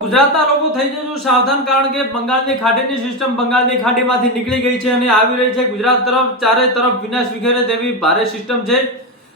ગુજરાતના લોકો થઈ જજો સાવધાન, કારણ કે બંગાળની ખાડીની સિસ્ટમ બંગાળની ખાડીમાંથી નીકળી ગઈ છે અને આવી રહી છે ગુજરાત તરફ. ચારે તરફ વિનાશ વિખેરે તેવી ભારે સિસ્ટમ છે.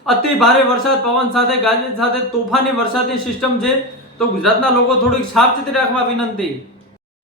અતિ ભારે વરસાદ, પવન સાથે, ગાજવીજ સાથે તોફાની વરસાદની સિસ્ટમ છે. તો ગુજરાતના લોકો થોડીક સાવચેતી રાખવા વિનંતી.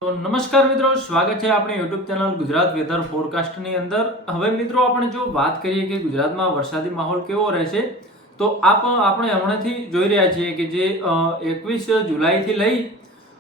તો નમસ્કાર મિત્રો, સ્વાગત છે આપણી યુટ્યુબ ચેનલ ગુજરાત વેધર ફોરકાસ્ટની અંદર. હવે મિત્રો આપણે જો વાત કરીએ કે ગુજરાતમાં વરસાદી માહોલ કેવો રહેશે, તો આપણે હમણાંથી જોઈ રહ્યા છીએ કે જે 21 જુલાઈથી લઈ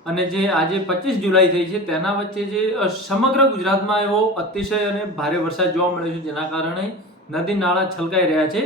અને જે આજે 25 જુલાઈ થઈ છે તેના વચ્ચે જે સમગ્ર ગુજરાતમાં એવો અતિશય અને ભારે વરસાદ જોવા મળ્યો છે, જેના કારણે નદી નાળા છલકાઈ રહ્યા છે.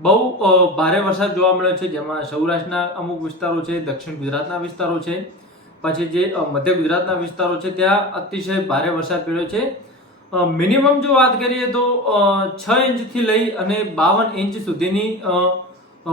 બહુ ભારે વરસાદ જોવા મળ્યો છે, જેમાં સૌરાષ્ટ્રના અમુક વિસ્તારો છે, દક્ષિણ ગુજરાતના વિસ્તારો છે, પછી જે મધ્ય ગુજરાતના વિસ્તારો છે ત્યાં અતિશય ભારે વરસાદ પડ્યો છે. મિનિમમ જો વાત કરીએ તો 6 ઇંચથી લઈ અને 52 ઇંચ સુધીની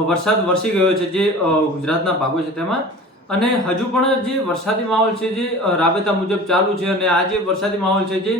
વરસાદ વરસી ગયો છે જે ગુજરાતના ભાગો છે તેમાં. અને હજુ પણ જે વરસાદી માહોલ છે જે રાબેતા મુજબ ચાલુ છે અને આ જે વરસાદી માહોલ છે જે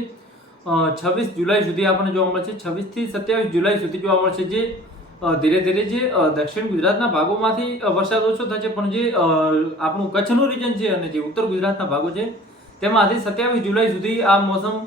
26 જુલાઈ સુધી આપણને જોવા મળશે. 26 થી 27 જુલાઈ સુધી જોવા મળશે. જે ધીરે ધીરે જે દક્ષિણ ગુજરાતના ભાગોમાંથી વરસાદ ઓછો થશે, પણ જે આપણું કચ્છનું રીજન છે અને જે ઉત્તર ગુજરાતના ભાગો છે તેમાંથી 27 જુલાઈ સુધી આ મોસમ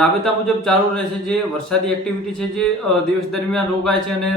રાબેતા મુજબ ચાલુ રહેશે. જે વરસાદી એક્ટિવિટી છે જે દિવસ દરમિયાન રોકાય છે અને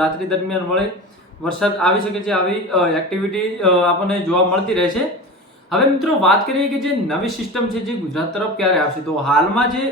રાત્રિ દરમિયાન વળે વરસાદ આવી શકે છે. આવી એક્ટિવિટી આપણને જોવા મળતી રહેશે. હવે મિત્રો વાત કરીએ કે જે નવી સિસ્ટમ છે જે ગુજરાત તરફ ક્યારે આવશે, તો હાલમાં જે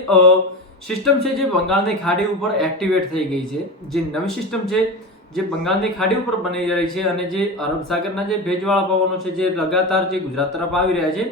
સિસ્ટમ છે જે બંગાળની ખાડી ઉપર એક્ટિવેટ થઈ ગઈ છે. જે નવી સિસ્ટમ છે જે બંગાળની ખાડી ઉપર બની રહી છે અને જે અરબ સાગરના જે ભેજવાળા પવનો છે જે લગાતાર જે ગુજરાત તરફ આવી રહ્યા છે,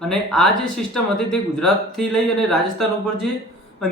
અને આ જે સિસ્ટમ હતી તે ગુજરાતથી લઈ અને રાજસ્થાન ઉપર જે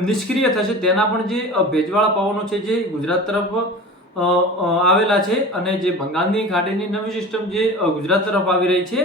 નિષ્ક્રિય થશે, તેના પણ જે ભેજવાળા પવનો છે જે ગુજરાત તરફ આવેલા છે. અને જે બંગાળની ખાડીની નવી સિસ્ટમ જે ગુજરાત તરફ આવી રહી છે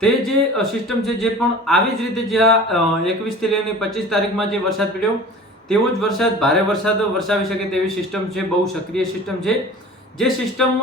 તે જે સિસ્ટમ છે જે પણ આવી જ રીતે જ્યાં 21 થી લઈને 25 તારીખમાં જે વરસાદ પડ્યો તેવો જ વરસાદ, ભારે વરસાદ વરસાવી શકે તેવી સિસ્ટમ છે. બહુ સક્રિય સિસ્ટમ છે. જે સિસ્ટમ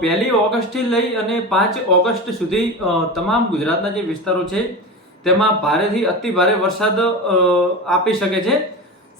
1 ઓગસ્ટથી લઈ અને 5 ઓગસ્ટ સુધી તમામ ગુજરાતના જે વિસ્તારો છે તેમાં ભારેથી અતિ ભારે વરસાદ આપી શકે છે.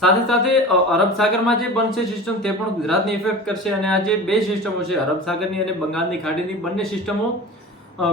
સાથે સાથે અરબ સાગરમાં જે બનશે સિસ્ટમ તે પણ ગુજરાતને ઇફેક્ટ કરશે. અને આ જે બે સિસ્ટમો છે, અરબ સાગરની અને બંગાળની ખાડીની, બંને સિસ્ટમો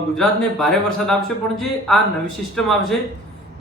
ગુજરાતને ભારે વરસાદ આપશે. પણ જે આ નવી સિસ્ટમ આવશે,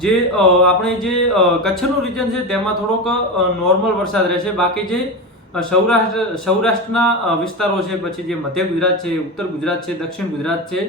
જે આપણે જે કચ્છનું રીજન છે તેમાં થોડોક નોર્મલ વરસાદ રહેશે. બાકી જે સૌરાષ્ટ્રના વિસ્તારો છે, પછી જે મધ્ય ગુજરાત છે, ઉત્તર ગુજરાત છે, દક્ષિણ ગુજરાત છે,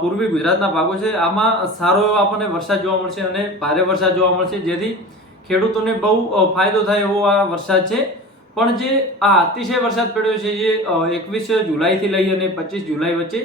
પૂર્વી ગુજરાતના ભાગો છે, આમાં સારો એવો આપણને વરસાદ જોવા મળશે અને ભારે વરસાદ જોવા મળશે, જેથી ખેડૂતોને બહુ ફાયદો થાય એવો આ વરસાદ છે. પણ જે આ અતિશય વરસાદ પડ્યો છે જે 21 જુલાઈથી લઈ અને 25 જુલાઈ વચ્ચે,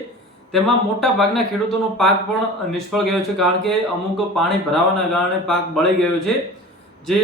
તેમાં મોટા ભાગના ખેડૂતોનો પાક પણ નિષ્ફળ ગયો છે, કારણ કે અમુક પાણી ભરાવાના કારણે પાક બળી ગયો છે. જે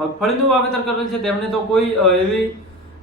મગફળીનું વાવેતર કરેલ છે તેમને તો કોઈ એવી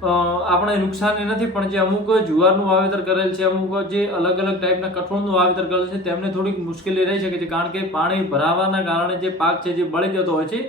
આપણે નુકસાની નથી, પણ જે અમુક જુવારનું વાવેતર કરેલ છે, અમુક જે અલગ અલગ ટાઈપના કઠોળનું વાવેતર કરેલ છે તેમને થોડીક મુશ્કેલી રહી શકે છે, કારણ કે પાણી ભરાવાના કારણે જે પાક છે જે બળી જતો હોય છે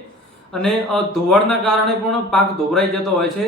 અને ધોવાણના કારણે પણ પાક ધોવરાઈ જતો હોય છે.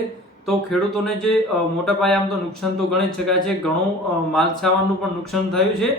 તો ખેડૂતોને જે મોટા પાયે આમ તો નુકસાન તો ગણી જ શકાય છે. ઘણું માલસામાનનું પણ નુકસાન થયું છે.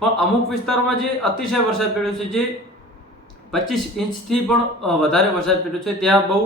પણ અમુક વિસ્તારોમાં જે અતિશય વરસાદ પડ્યો છે, જે 25 ઇંચથી પણ વધારે વરસાદ પડ્યો છે, ત્યાં બહુ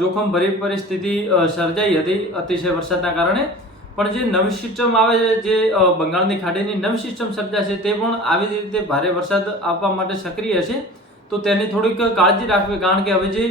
જોખમ ભરી પરિસ્થિતિ સર્જાઈ હતી અતિશય વરસાદના કારણે. પણ જે નવી સિસ્ટમ આવે છે, જે બંગાળની ખાડીની નવી સિસ્ટમ સર્જાશે, તે પણ આવી જ રીતે ભારે વરસાદ આપવા માટે સક્રિય છે. તો તેની થોડીક કાળજી રાખવી, કારણ કે હવે જે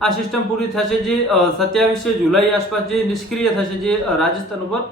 આ સિસ્ટમ પૂરી થશે, જે 27 જુલાઈ આસપાસ જે નિષ્ક્રિય થશે જે રાજસ્થાન ઉપર,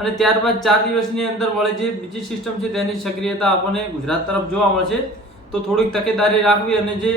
અને ત્યારબાદ 4 દિવસની અંદર વળે જે બીજી સિસ્ટમ છે તેની સક્રિયતા આપણને ગુજરાત તરફ જોવા મળશે. તો થોડીક તકેદારી રાખવી અને જે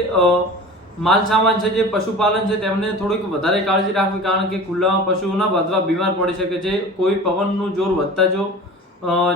માલ સામાન છે, જે પશુપાલન છે, તેમને થોડીક વધારે કાળજી રાખવી, કારણ કે ખુલ્લામાં પશુઓ ન બાંધવા, બીમાર પડી શકે છે. કોઈ પવનનું જોર વધતા જો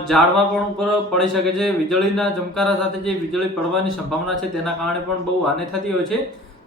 ઝાડવા પણ ઉપર પડી શકે છે. વીજળીના ચમકારા સાથે જે વીજળી પડવાની સંભાવના છે તેના કારણે પણ બહુ હાનિ થતી હોય છે.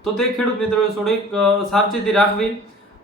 તો તે ખેડૂત મિત્રોએ થોડીક સાવચેતી રાખવી.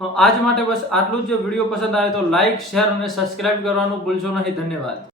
આજ માટે બસ આટલું જ. વિડીયો પસંદ આવે તો લાઈક, શેર અને સબસ્ક્રાઇબ કરવાનું ભૂલશો નહીં. ધન્યવાદ.